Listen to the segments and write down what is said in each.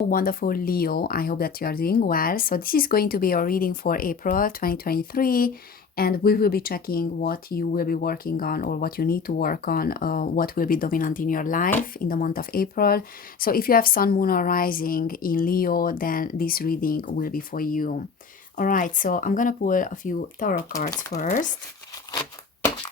Wonderful Leo, I hope that you are doing well. So this is going to be your reading for April 2023, and we will be checking what you will be working on or what you need to work on, what will be dominant in your life in the month of April. So if you have Sun, Moon, or Rising in Leo, then this reading will be for you. All right, so I'm gonna pull a few tarot cards first,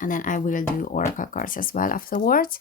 and then I will do oracle cards as well afterwards.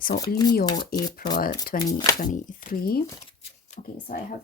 So Leo, April 2023. Okay, so I have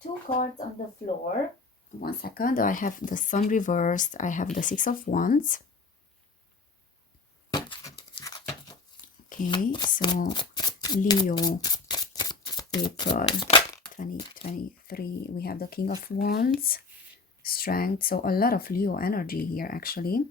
two cards on the floor. One second. I have the Sun reversed. I have the Six of Wands. Okay, so Leo, April 2023. We have the King of Wands, Strength. So a lot of Leo energy here, actually.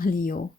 Leo,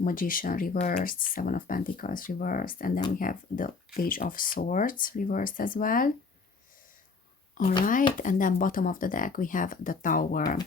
Magician reversed, Seven of Pentacles reversed, and then we have the Page of Swords reversed as well. All right, and then bottom of the deck we have the Tower.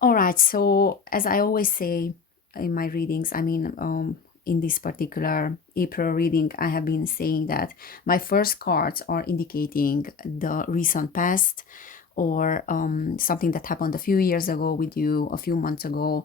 All right, so as I always say in my readings, I mean in this particular April reading, I have been saying that my first cards are indicating the recent past, or something that happened a few years ago with you, a few months ago,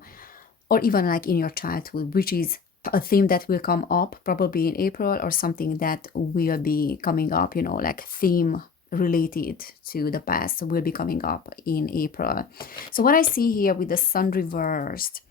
or even like in your childhood, which is a theme that will come up probably in April, or something that will be coming up, you know, like theme related to the past will be coming up in April. So what I see here with the Sun reversed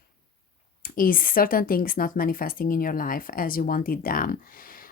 is certain things not manifesting in your life as you wanted them.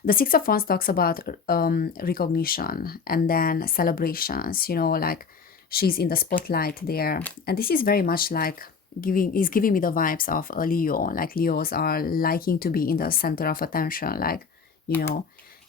The Six of Wands talks about recognition and then celebrations, you know, like she's in the spotlight there. And this is very much like giving me the vibes of a Leo. Like Leos are liking to be in the center of attention, like, you know,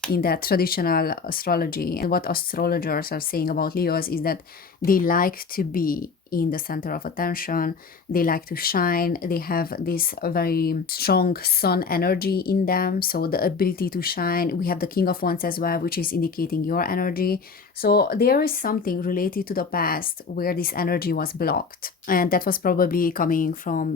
in that traditional astrology. And what astrologers are saying about Leos is that they like to be in the center of attention. They like to shine. They have this very strong sun energy in them, so the ability to shine. We have the King of Wands as well, which is indicating your energy. So there is something related to the past where this energy was blocked, and that was probably coming from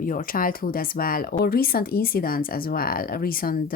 your childhood as well, or recent incidents as well, recent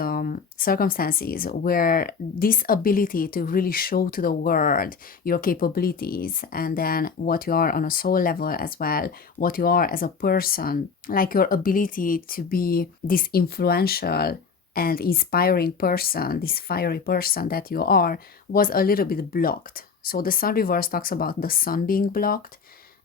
circumstances where this ability to really show to the world your capabilities, and then what you are on a soul level as well, what you are as a person, like your ability to be this influential and inspiring person, this fiery person that you are, was a little bit blocked. So the Sun reverse talks about the sun being blocked,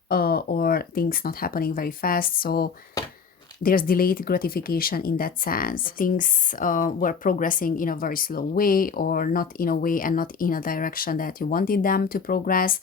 or things not happening very fast. So there's delayed gratification in that sense. Things were progressing in a very slow way, or not in a way and not in a direction that you wanted them to progress.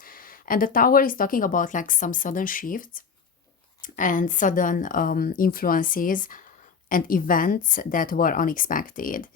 And the Tower is talking about like some sudden shifts and sudden influences and events that were unexpected.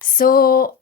So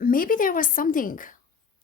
maybe there was something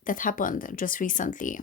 that happened just recently,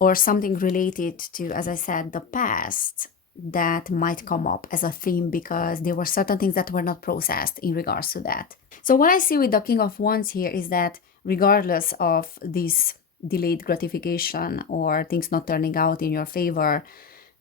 or something related to, as I said, the past, that might come up as a theme because there were certain things that were not processed in regards to that. So what I see with the King of Wands here is that regardless of this delayed gratification or things not turning out in your favor,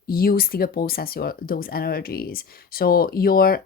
you still possess those energies. So your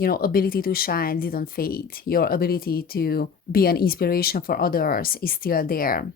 ability to shine didn't fade. Your ability to be an inspiration for others is still there.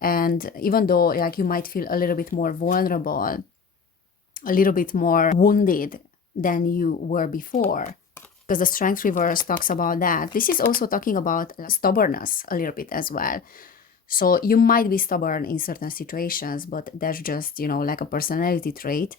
And even though like you might feel a little bit more vulnerable, a little bit more wounded than you were before, because the Strength reverse talks about that. This is also talking about stubbornness a little bit as well. So you might be stubborn in certain situations, but that's just, like a personality trait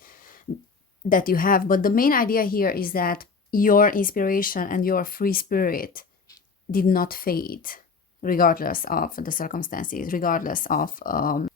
that you have. But the main idea here is that your inspiration and your free spirit did not fade, regardless of the circumstances, regardless of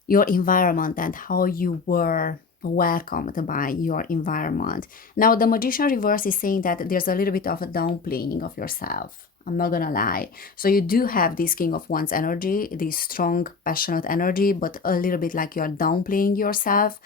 your environment and how you were welcomed by your environment. Now, the Magician reverse is saying that there's a little bit of a downplaying of yourself. I'm not gonna lie. So you do have this King of Wands energy, this strong, passionate energy, but a little bit like you're downplaying yourself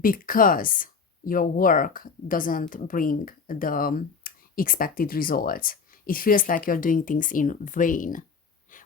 because your work doesn't bring the expected results. It feels like you're doing things in vain,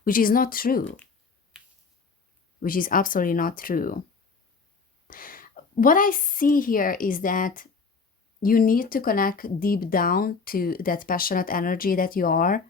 which is not true, which is absolutely not true. What I see here is that you need to connect deep down to that passionate energy that you are,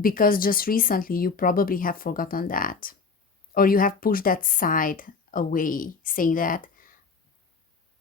because just recently you probably have forgotten that, or you have pushed that side away, saying that,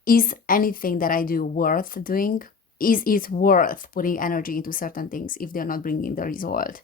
is anything that I do worth doing? Is it worth putting energy into certain things if they're not bringing the result?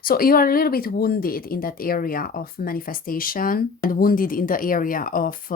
So you are a little bit wounded in that area of manifestation and wounded in the area of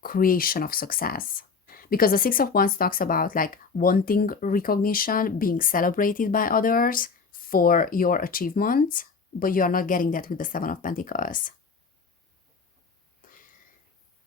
creation of success. Because the Six of Wands talks about like wanting recognition, being celebrated by others for your achievements, but you are not getting that with the Seven of Pentacles.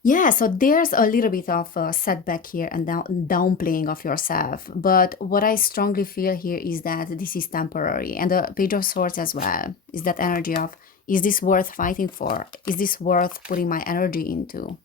Yeah, so there's a little bit of a setback here and downplaying of yourself. But what I strongly feel here is that this is temporary. And the Page of Swords as well is that energy of, is this worth fighting for? Is this worth putting my energy into?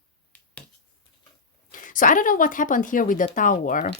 So I don't know what happened here with the Tower.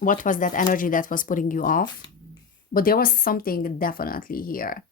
What was that energy that was putting you off? But there was something definitely here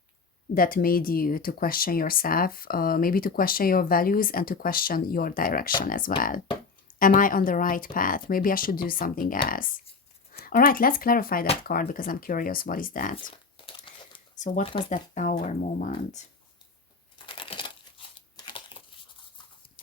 that made you to question yourself, maybe to question your values and to question your direction as well. Am I on the right path? Maybe I should do something else. All right, let's clarify that card because I'm curious. What is that? So what was that Tower moment?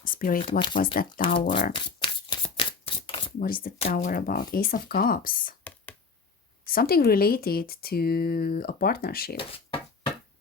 Spirit, what was that Tower? What is the Tower about? Ace of Cups. Something related to a partnership.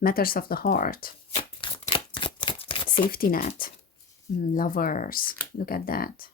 Matters of the heart. Safety net. Lovers. Look at that.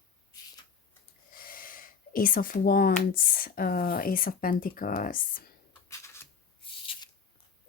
Ace of Wands. Ace of Pentacles.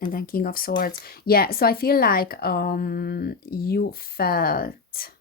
And then King of Swords. Yeah, so I feel like you felt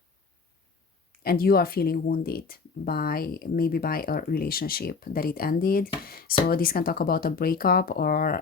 and you are feeling wounded by maybe by a relationship that it ended. So this can talk about a breakup or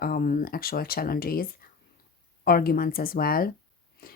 actual challenges, arguments as well.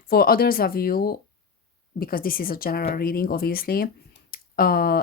For others of you, because this is a general reading, obviously,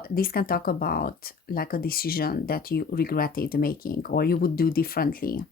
this can talk about like a decision that you regretted making or you would do differently.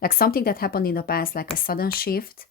Like something that happened in the past, like a sudden shift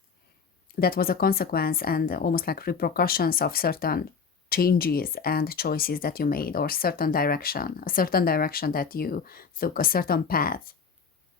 that was a consequence and almost like repercussions of certain changes and choices that you made, or a certain direction that you took, a certain path.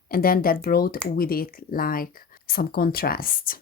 And then that brought with it like some contrast,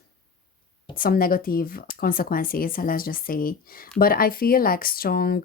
some negative consequences, let's just say. But I feel like strong,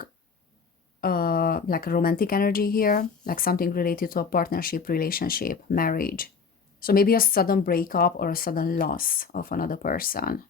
like a romantic energy here, like something related to a partnership, relationship, marriage. So maybe a sudden breakup or a sudden loss of another person,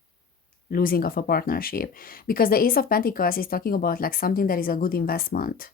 losing of a partnership. Because the Ace of Pentacles is talking about like something that is a good investment,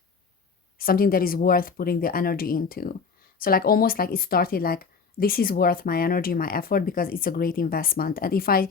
something that is worth putting the energy into. So like almost like it started like, this is worth my energy, my effort, because it's a great investment. And if I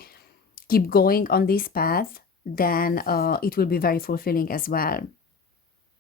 keep going on this path, then it will be very fulfilling as well.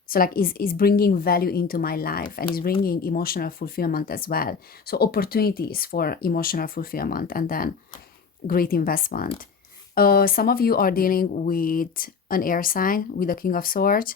So like is bringing value into my life and is bringing emotional fulfillment as well. So opportunities for emotional fulfillment and then great investment. Some of you are dealing with an air sign with the King of Swords.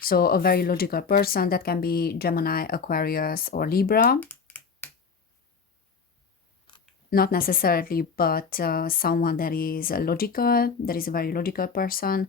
So a very logical person. That can be Gemini, Aquarius, or Libra. Not necessarily, but someone that is logical, that is a very logical person,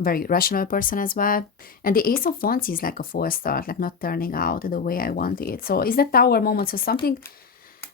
very rational person as well. And the Ace of Wands is like a false start, like not turning out the way I want it. So is the Tower moment. So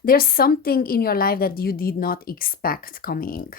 there's something in your life that you did not expect coming.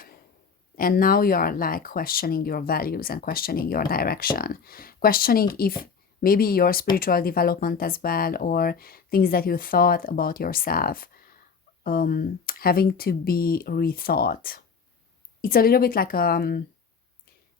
And now you are like questioning your values and questioning your direction, questioning if maybe your spiritual development as well, or things that you thought about yourself, having to be rethought. It's a little bit like a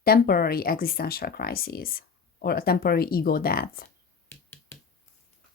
temporary existential crisis or a temporary ego death.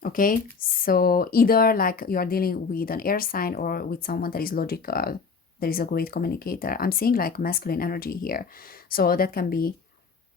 Okay, so either like you're dealing with an air sign or with someone that is logical, that is a great communicator. I'm seeing like masculine energy here. So that can be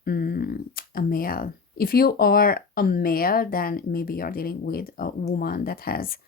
a male. If you are a male, then maybe you're dealing with a woman that has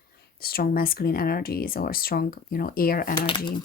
strong masculine energies or strong, air energy.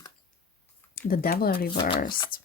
The Devil reversed.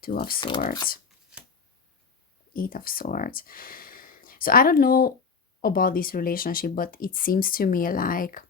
Two of Swords. Eight of Swords. So I don't know about this relationship, but it seems to me like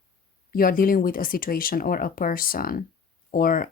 you're dealing with a situation or a person or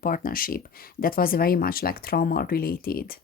partnership that was very much like trauma related.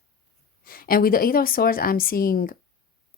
And with the Eight of Swords, I'm seeing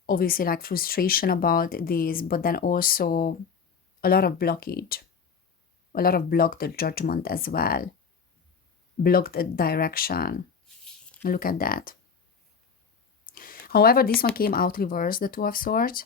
obviously like frustration about this, but then also a lot of blockage. A lot of blocked judgment as well, blocked direction. Look at that. However, this one came out reversed, the Two of Swords.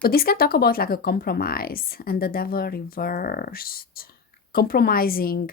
But this can talk about like a compromise, and the Devil reversed. Compromising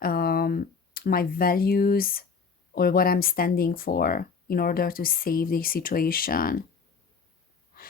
my values or what I'm standing for in order to save the situation.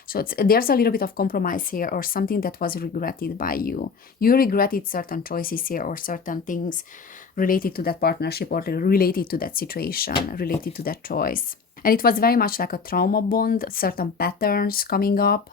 So there's a little bit of compromise here, or something that was regretted by you. You regretted certain choices here, or certain things related to that partnership, or related to that situation, related to that choice. And it was very much like a trauma bond, certain patterns coming up,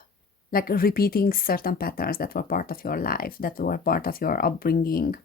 like repeating certain patterns that were part of your life, that were part of your upbringing.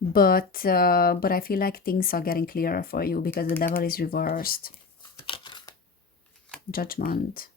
But I feel like things are getting clearer for you because the Devil is reversed. Judgment.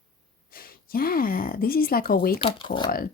Yeah, this is like a wake-up call.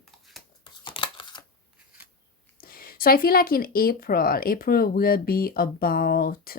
So I feel like in April will be about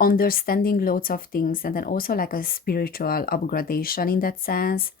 understanding loads of things, and then also like a spiritual upgradation in that sense.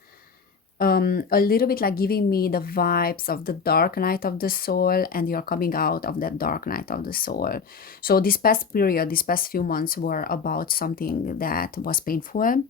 A little bit like giving me the vibes of the dark night of the soul, and you're coming out of that dark night of the soul. So this past period, these past few months were about something that was painful,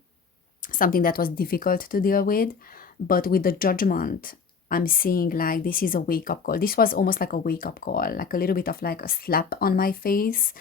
something that was difficult to deal with. But with the Judgment, I'm seeing like this is a wake-up call. This was almost like a wake-up call, like a little bit of like a slap on my face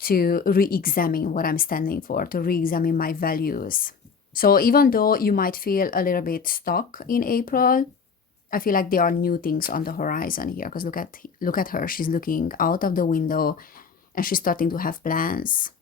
to re-examine what I'm standing for, to re-examine my values. So even though you might feel a little bit stuck in April, I feel like there are new things on the horizon here, because look at her. She's looking out of the window and she's starting to have plans.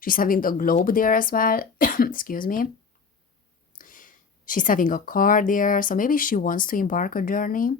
She's having the globe there as well. Excuse me. She's having a car there, so maybe she wants to embark a journey.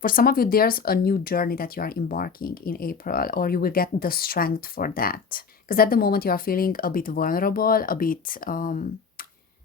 For some of you, there's a new journey that you are embarking in April, or you will get the strength for that. Because at the moment you are feeling a bit vulnerable, a bit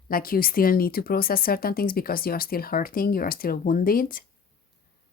like you still need to process certain things because you are still hurting, you are still wounded.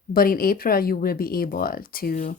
But in April, you will be able to,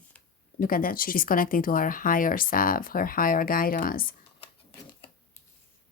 look at that, she's connecting to her higher self, her higher guidance.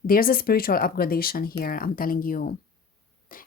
There's a spiritual upgradation here, I'm telling you.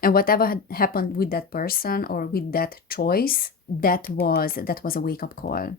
And whatever had happened with that person or with that choice, that was a wake-up call.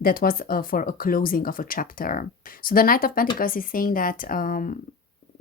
That was for a closing of a chapter. So the Knight of Pentacles is saying that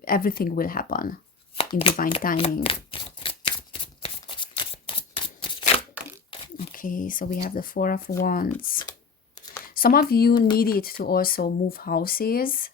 everything will happen in divine timing. Okay, so we have the Four of Wands. Some of you needed to also move houses,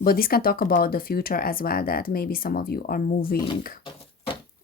but this can talk about the future as well, that maybe some of you are moving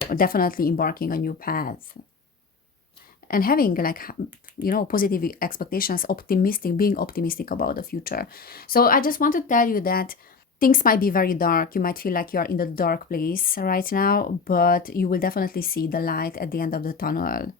or definitely embarking a new path. And having like, you know, positive expectations, optimistic, being optimistic about the future. So I just want to tell you that things might be very dark. You might feel like you're in the dark place right now, but you will definitely see the light at the end of the tunnel.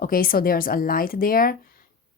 Okay, so there's a light there.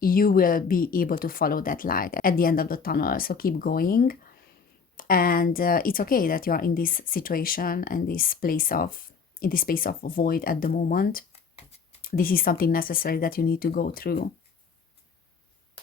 You will be able to follow that light at the end of the tunnel. So keep going. And it's okay that you are in this situation and in this space of void at the moment. This is something necessary that you need to go through.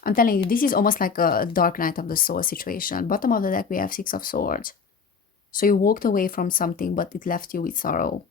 I'm telling you, this is almost like a dark night of the soul situation. Bottom of the deck, we have Six of Swords. So you walked away from something, but it left you with sorrow.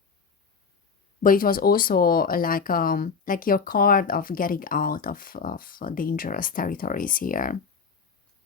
But it was also like your card of getting out of dangerous territories here.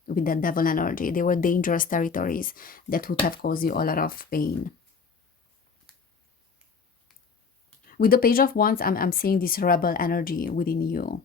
With the Devil energy, they were dangerous territories that would have caused you a lot of pain. With the Page of Wands, I'm seeing this rebel energy within you.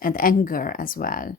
And anger as well.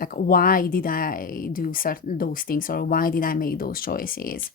Like, why did I do those things, or why did I make those choices?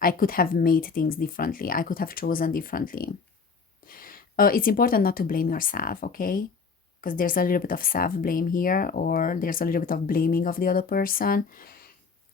I could have made things differently. I could have chosen differently. It's important not to blame yourself, okay? Because there's a little bit of self-blame here, or there's a little bit of blaming of the other person.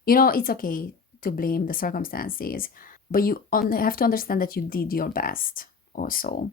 You know, it's okay to blame the circumstances, but you have to understand that you did your best also.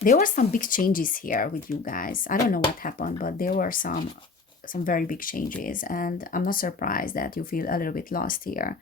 There were some big changes here with you guys. I don't know what happened, but there were some very big changes, and I'm not surprised that you feel a little bit lost here.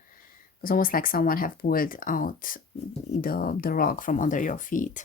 It's almost like someone have pulled out the rug from under your feet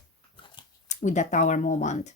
with that Tower moment.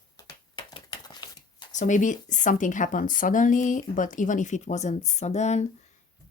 So maybe something happened suddenly, but even if it wasn't sudden,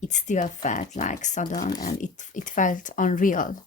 it still felt like sudden, and it felt unreal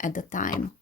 at the time.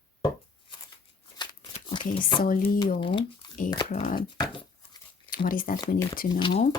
Okay, so Leo, April, what is that we need to know?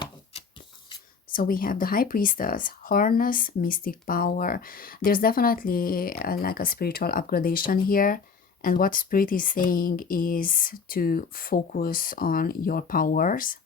So we have the High Priestess, harness mystic power. There's definitely like a spiritual upgradation here. And what Spirit is saying is to focus on your powers.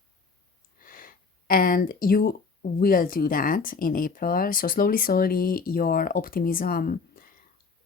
And you will do that in April. So slowly, slowly, your optimism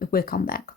will come back.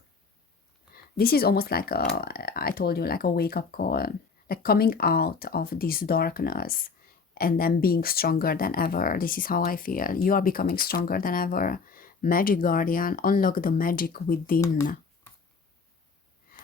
This is almost like I told you, like a wake-up call, like coming out of this darkness and then being stronger than ever. This is how I feel. You are becoming stronger than ever. Magic Guardian, unlock the magic within.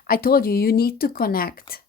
I told you, you need to connect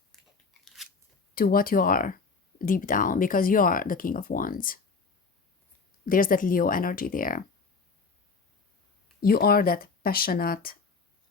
to what you are deep down, because you are the King of Wands. There's that Leo energy there. You are that passionate,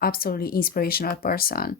absolutely inspirational person.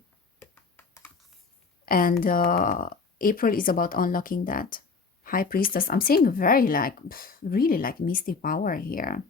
And April is about unlocking that. High Priestess, I'm seeing very like, really like mystic power here.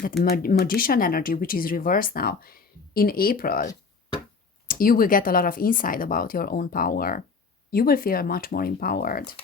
That magician energy, which is reversed now. In April, you will get a lot of insight about your own power. You will feel much more empowered.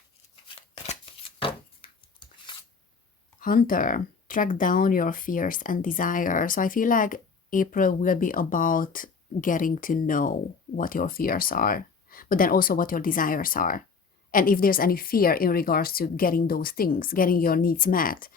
Hunter, track down your fears and desires. So I feel like April will be about getting to know what your fears are, but then also what your desires are. And if there's any fear in regards to getting those things, getting your needs met,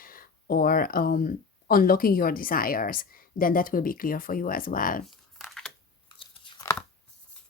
or unlocking your desires, then that will be clear for you as well.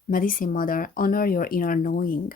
Medicine Mother, honor your inner knowing.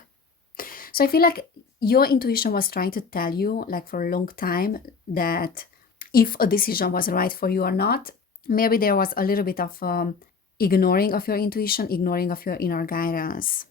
So I feel like your intuition was trying to tell you, like for a long time, that if a decision was right for you or not. Maybe there was a little bit of ignoring of your intuition, ignoring of your inner guidance.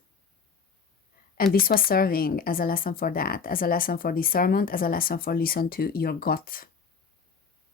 And this was serving as a lesson for that, as a lesson for discernment, as a lesson for listen to your gut.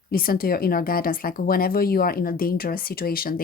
Listen to your inner guidance. Like whenever you are in a dangerous situation,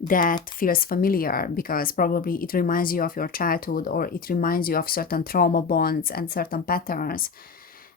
that feels familiar, because probably it reminds you of your childhood, or it reminds you of certain trauma bonds and certain patterns.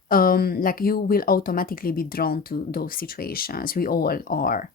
Like you will automatically be drawn to those situations. We all are.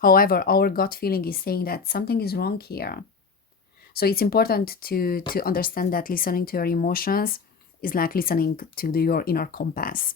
However, our gut feeling is saying that something is wrong here. So it's important to understand that listening to your emotions is like listening to your inner compass.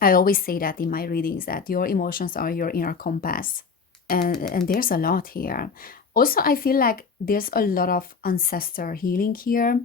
I always say that in my readings, that your emotions are your inner compass. And there's a lot here. Also, I feel like there's a lot of ancestor healing here.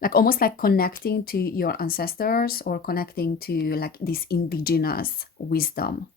Like almost like connecting to your ancestors, or connecting to like this indigenous wisdom.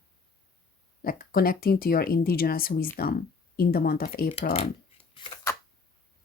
Like connecting to your indigenous wisdom in the month of April.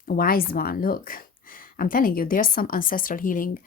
Wise one, look, I'm telling you, there's some ancestral healing.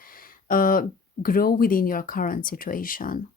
Grow within your current situation.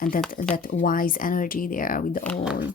And that wise energy there with all,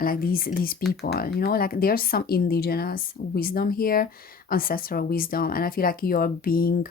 like these people, you know, like there's some indigenous wisdom here, ancestral wisdom, and I feel like you're being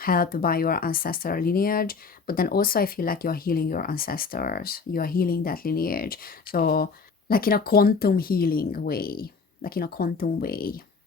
helped by your ancestral lineage, but then also I feel like you're healing your ancestors, you're healing that lineage. So like in a quantum healing way,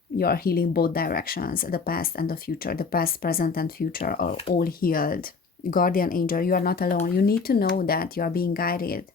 you're healing both directions, the past and the future. The past, present, and future are all healed. Guardian angel, you are not alone. You need to know that you are being guided.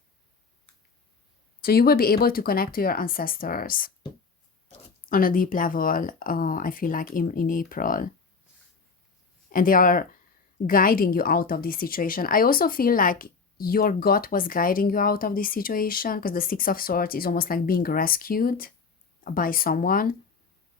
So you will be able to connect to your ancestors on a deep level, I feel like in April. And they are guiding you out of this situation. I also feel like your gut was guiding you out of this situation, because the Six of Swords is almost like being rescued by someone.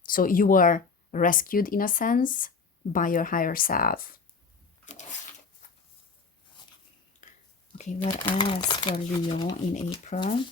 So you were rescued in a sense by your higher self. Okay, what else for Leo in April?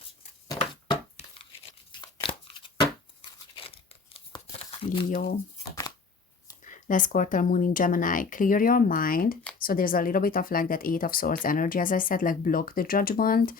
Leo. Last quarter moon in Gemini. Clear your mind. So there's a little bit of like that Eight of Swords energy, as I said, like block the judgment,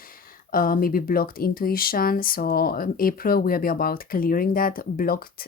maybe blocked intuition. So April will be about clearing that blocked,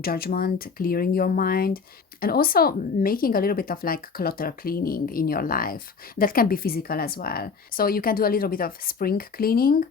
judgment, clearing your mind, and also making a little bit of like clutter cleaning in your life. That can be physical as well. So you can do a little bit of spring cleaning,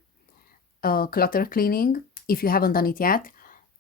clutter cleaning, if you haven't done it yet.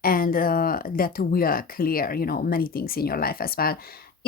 And that will clear, many things in your life as well.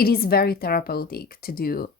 It is very therapeutic to do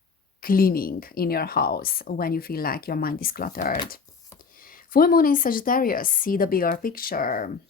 cleaning in your house when you feel like your mind is cluttered. Full moon in Sagittarius, see the bigger picture.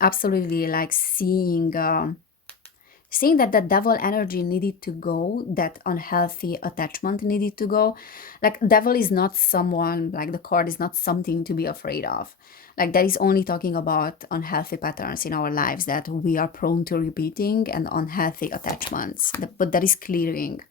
Absolutely, like seeing that the devil energy needed to go, that unhealthy attachment needed to go. Like devil is not someone, like the card is not something to be afraid of. Like that is only talking about unhealthy patterns in our lives that we are prone to repeating and unhealthy attachments. But that is clearing.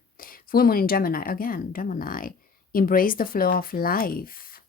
Full moon in Gemini, again, Gemini. Embrace the flow of life.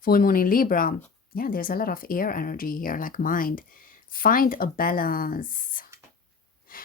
Full moon in Libra. Yeah, there's a lot of air energy here, like mind. Find a balance.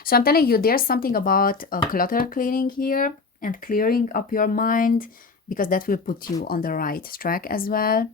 So I'm telling you, there's something about clutter cleaning here and clearing up your mind, because that will put you on the right track as well.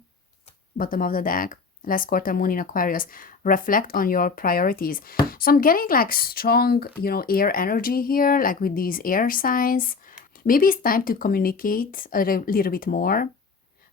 Bottom of the deck. Last quarter moon in Aquarius. Reflect on your priorities. So I'm getting like strong, air energy here, like with these air signs. Maybe it's time to communicate a little bit more,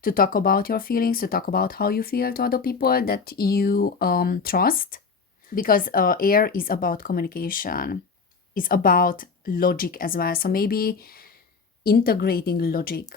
to talk about your feelings, to talk about how you feel to other people that you trust, because air is about communication. It's about logic as well. So maybe integrating logic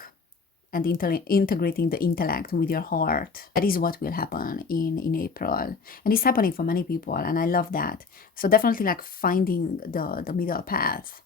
and integrating the intellect with your heart. That is what will happen in April. And it's happening for many people. And I love that. So definitely like finding the middle path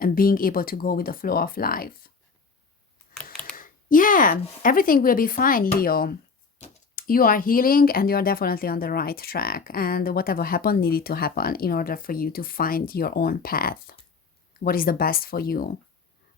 and being able to go with the flow of life. Yeah, everything will be fine, Leo. You are healing and you're definitely on the right track. And whatever happened needed to happen in order for you to find your own path. What is the best for you?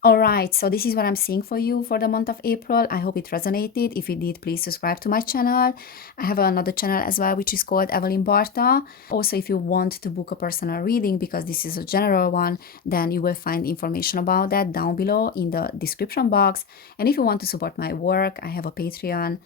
All right, so this is what I'm seeing for you for the month of April. I hope it resonated. If it did, please subscribe to my channel. I have another channel as well, which is called Evelin Barta. Also, if you want to book a personal reading, because this is a general one, then you will find information about that down below in the description box. And if you want to support my work, I have a Patreon.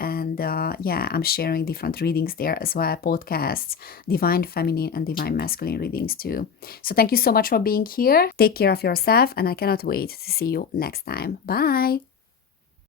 And yeah, I'm sharing different readings there as well, podcasts, divine feminine and divine masculine readings too. So thank you so much for being here. Take care of yourself, and I cannot wait to see you next time. Bye.